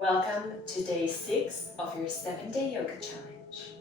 Welcome to day 6 of your 7-day yoga challenge.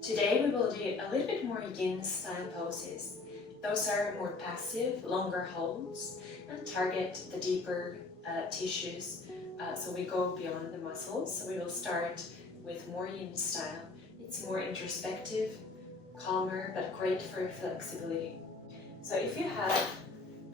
Today we will do a little bit more yin style poses. Those are more passive, longer holds and target the deeper tissues, so we go beyond the muscles. So we will start with more yin style. It's more introspective, calmer, but great for flexibility. So if you have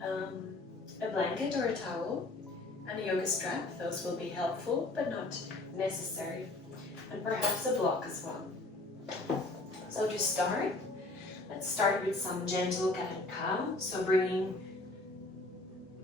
a blanket or a towel and a yoga strap, those will be helpful but not necessary, and perhaps a block as well. So to start, let's start with some gentle cat and cow. So bringing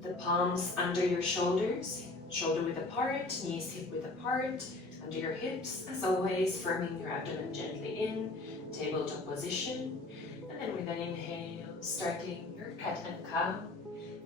the palms under your shoulders, shoulder width apart, knees hip width apart, under your hips, as always, firming your abdomen gently in, tabletop position, and then with an inhale, starting your cat and cow.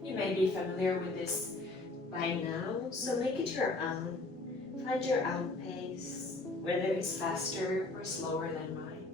You may be familiar with this by now, so make it your own. Find your own pace, whether it's faster or slower than mine.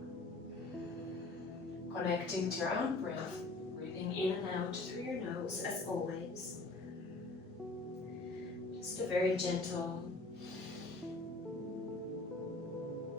Connecting to your own breath, breathing in and out through your nose as always. Just a very gentle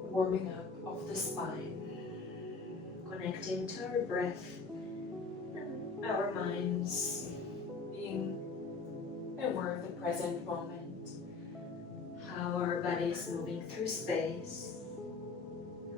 warming up of the spine. Connecting to our breath and our minds, being aware of the present moment, how our body is moving through space,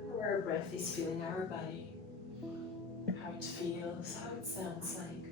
how our breath is filling our body, how it feels, how it sounds like.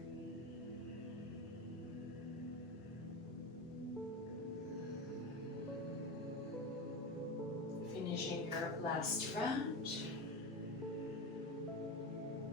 Finishing your last round,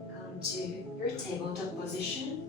come to your tabletop position,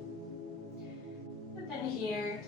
and then here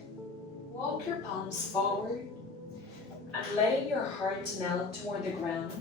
walk your palms forward and letting your heart melt toward the ground,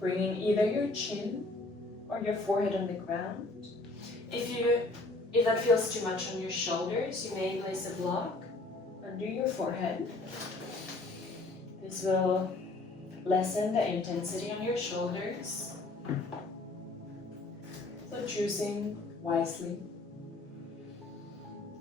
bringing either your chin or your forehead on the ground. If that feels too much on your shoulders, you may place a block under your forehead. This will lessen the intensity on your shoulders. So choosing wisely.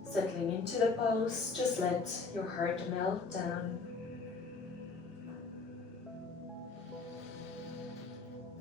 Settling into the pose, just let your heart melt down.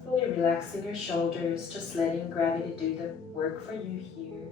Fully relaxing your shoulders, just letting gravity do the work for you here.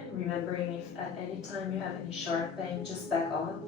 And remembering, if at any time you have any sharp pain, just back off,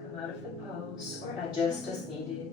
come out of the pose, or adjust as needed.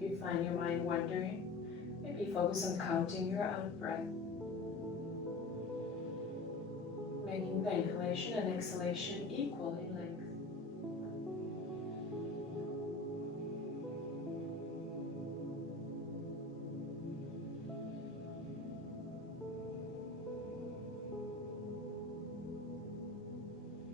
If you find your mind wandering, maybe focus on counting your own breath, making the inhalation and exhalation equal in length.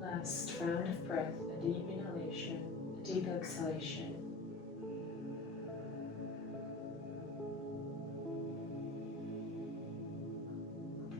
Last round of breath, a deep inhalation, a deep exhalation.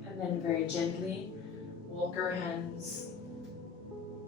And then very gently walk your hands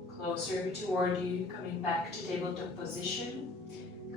closer toward you, coming back to tabletop position.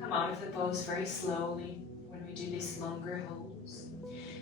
Come out of the pose very slowly when we do these longer holds.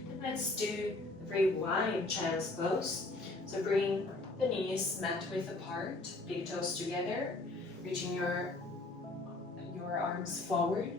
Then let's do a very wide child's pose. So bring the knees mat width apart, big toes together, reaching your arms forward,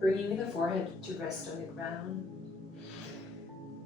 bringing the forehead to rest on the ground,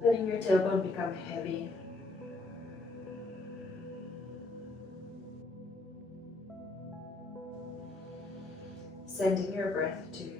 letting your tailbone become heavy. Sending your breath to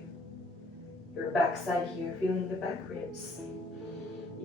your backside here, feeling the back ribs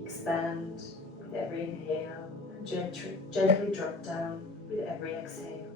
expand with every inhale and gently drop down with every exhale.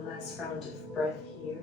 one last round of breath here.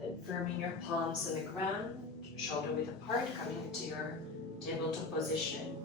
Then firming your palms on the ground, shoulder width apart, coming into your tabletop position.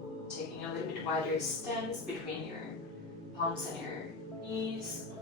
Then taking a little bit wider stance between your palms and your knees,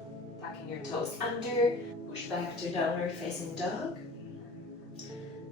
tucking your toes under, push back to downward facing dog.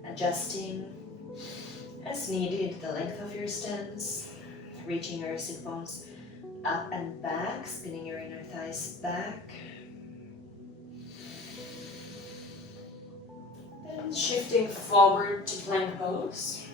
Adjusting as needed the length of your stance, reaching your sit bones up and back, spinning your inner thighs back. Then shifting forward to plank pose.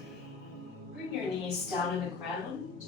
Bring your knees down on the ground,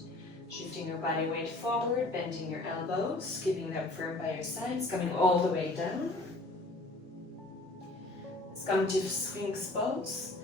shifting your body weight forward, bending your elbows, keeping them firm by your sides, coming all the way down. Let's come to Sphinx pose.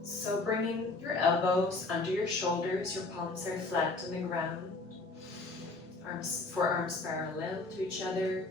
So bringing your elbows under your shoulders, your palms are flat on the ground, forearms parallel to each other,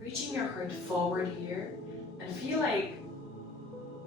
reaching your heart forward here, and feel like,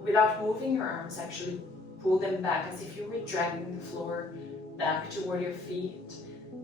without moving your arms, actually pull them back as if you were dragging the floor back toward your feet,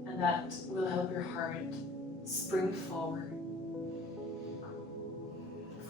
and that will help your heart spring forward.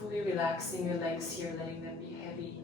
Fully relaxing your legs here, letting them be heavy.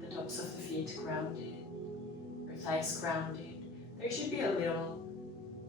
The tops of the feet grounded, your thighs grounded. There should be a little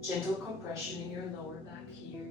gentle compression in your lower back here.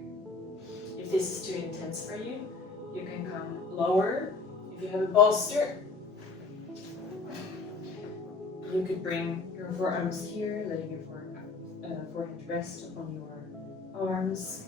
If this is too intense for you, you can come lower. If you have a bolster, you could bring your forearms here, letting your forehead rest on your arms.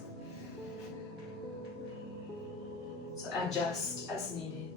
So adjust as needed.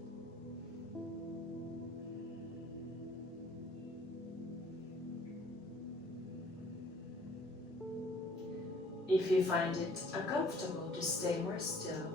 If you find it uncomfortable, just stay more still.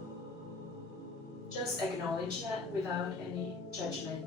Just acknowledge that without any judgment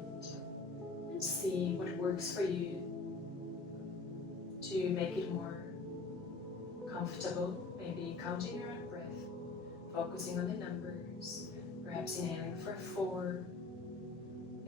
and see what works for you to make it more comfortable. Maybe counting your own breath, focusing on the numbers, perhaps inhaling for 4,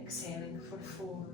exhaling for 4.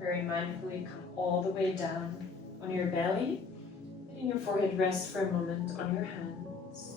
Very mindfully come all the way down on your belly, letting your forehead rest for a moment on your hands.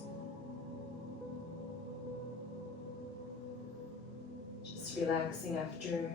Just relaxing after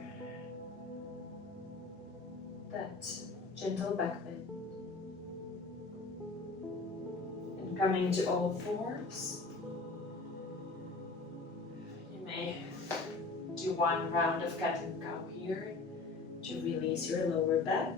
that gentle back bend. And coming to all fours. You may do one round of cat and cow here to release your lower back.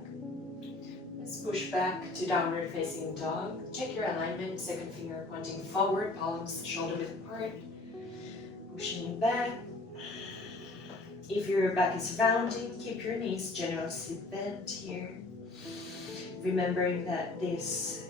Let's push back to downward facing dog. Check your alignment, second finger pointing forward, palms shoulder width apart. Pushing back. If your back is rounding, keep your knees generously bent here. Remembering that this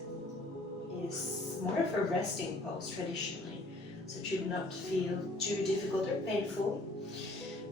is more of a resting pose traditionally, so it should not feel too difficult or painful.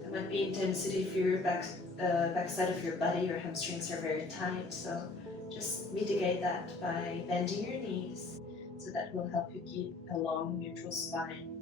There might be intensity if your backside of your body, your hamstrings are very tight, so just mitigate that by bending your knees, so that will help you keep a long neutral spine.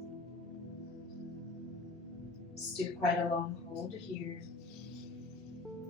Let's do quite a long hold here.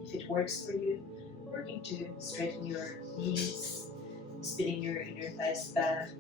If it works for you, working to straighten your knees, spinning your inner thighs back.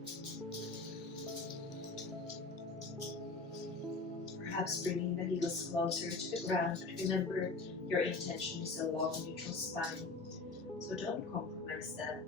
Perhaps bringing the heels closer to the ground, but remember your intention is a long neutral spine, so don't compromise that.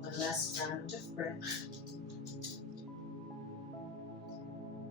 One last round of breath.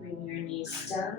Bring your knees down,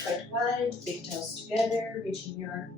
quite wide, big toes together, reaching your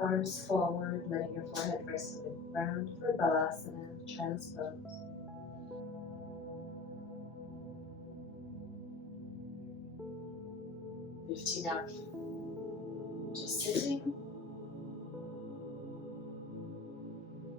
arms forward, letting your forehead rest on the ground for Balasana, Child's Pose. Lifting up, just sitting.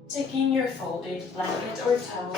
Taking your folded blanket or towel,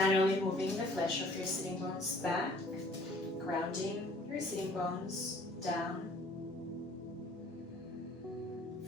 Manually moving the flesh of your sitting bones back, grounding your sitting bones down.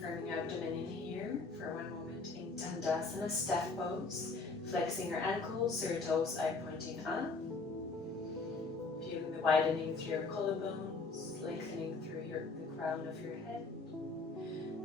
Firming your abdomen in here for one moment in Tandasana, staff pose. Flexing your ankles, your toes eye pointing up. Feeling the widening through your collarbones, lengthening through the crown of your head.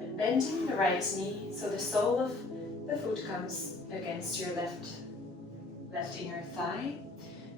And bending the right knee so the sole of the foot comes against your left inner thigh.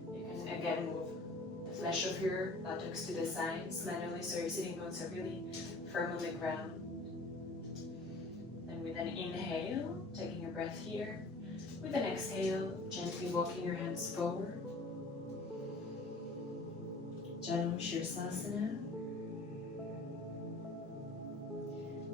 You can again move the flesh of your buttocks to the sides manually so your sitting bones are really firm on the ground. Then with an inhale, taking a breath here. With an exhale, gently walking your hands forward. Janu Shirsasana.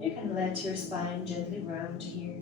You can let your spine gently round here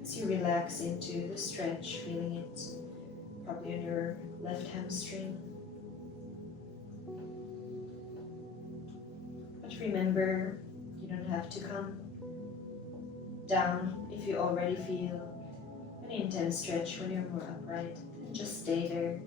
as you relax into the stretch, feeling it probably on your left hamstring. But remember, you don't have to come down if you already feel an intense stretch when you're more upright. Then just stay there.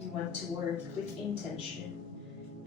We want to work with intention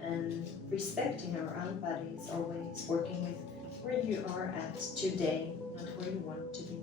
and respecting our own bodies, always working with where you are at today, not where you want to be.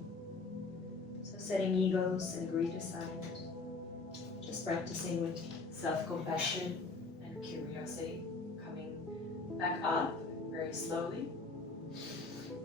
So setting egos and greed aside, just practicing with self-compassion and curiosity, coming back up very slowly.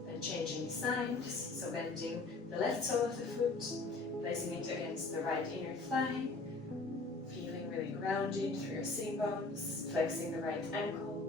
Then changing sides, so bending the left sole of the foot, placing it against the right inner thigh, feeling really grounded through your sitting bones, flexing the right ankle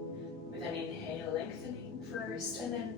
with an inhale, lengthening first, and then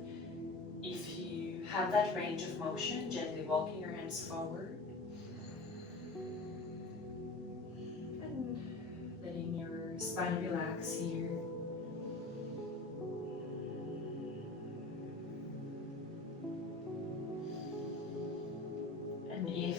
if you have that range of motion, gently walking your hands forward and letting your spine relax here. And if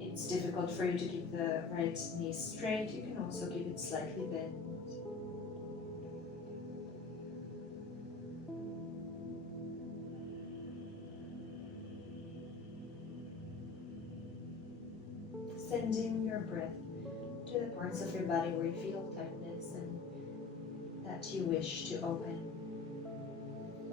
it's difficult for you to keep the right knee straight, you can also keep it slightly bent. Sending your breath to the parts of your body where you feel tightness and that you wish to open.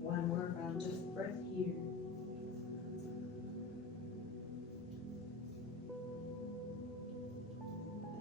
One more round of breath here.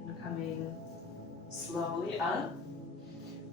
And coming slowly up.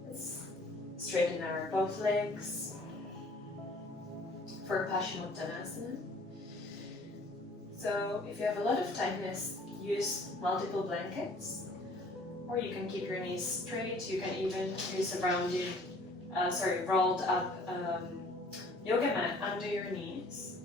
Let's straighten our both legs for Paschimottanasana. So if you have a lot of tightness, use multiple blankets, or you can keep your knees straight. You can even use a rolled up yoga mat under your knees,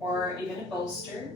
or even a bolster.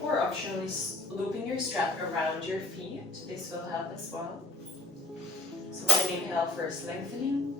Or optionally looping your strap around your feet. This will help as well. So with an inhale, first lengthening.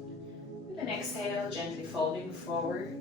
With an exhale, gently folding forward.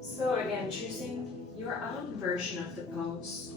So again, choosing your own version of the pose.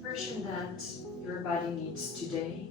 Version that your body needs today.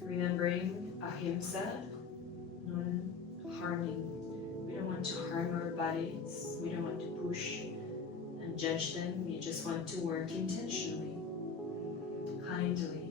Remembering ahimsa, non-harming. We don't want to harm our bodies. We don't want to push and judge them. We just want to work intentionally, kindly.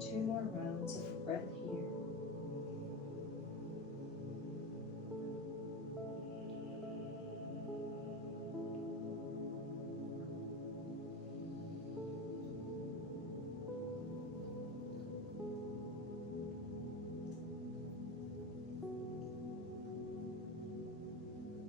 Two more rounds of breath here.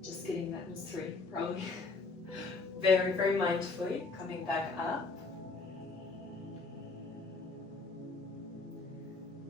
Just kidding, that was 3, probably. Very, very mindfully, coming back up.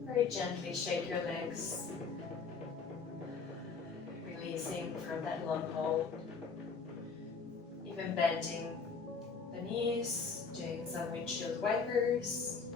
Very gently shake your legs. from that long hold. Even bending the knees, doing some windshield wipers.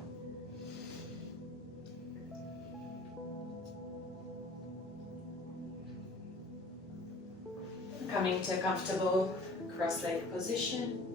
Coming to a comfortable cross-legged position.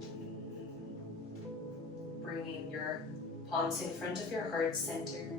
Bringing your palms in front of your heart center.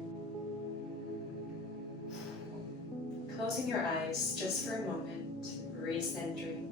Closing your eyes just for a moment, recentering.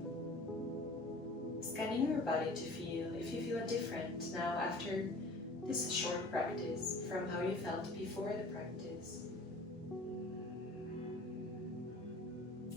Scanning your body to feel if you feel different now after this short practice from how you felt before the practice.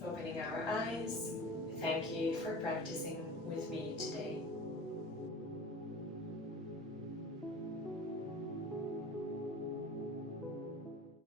Opening our eyes, thank you for practicing with me today.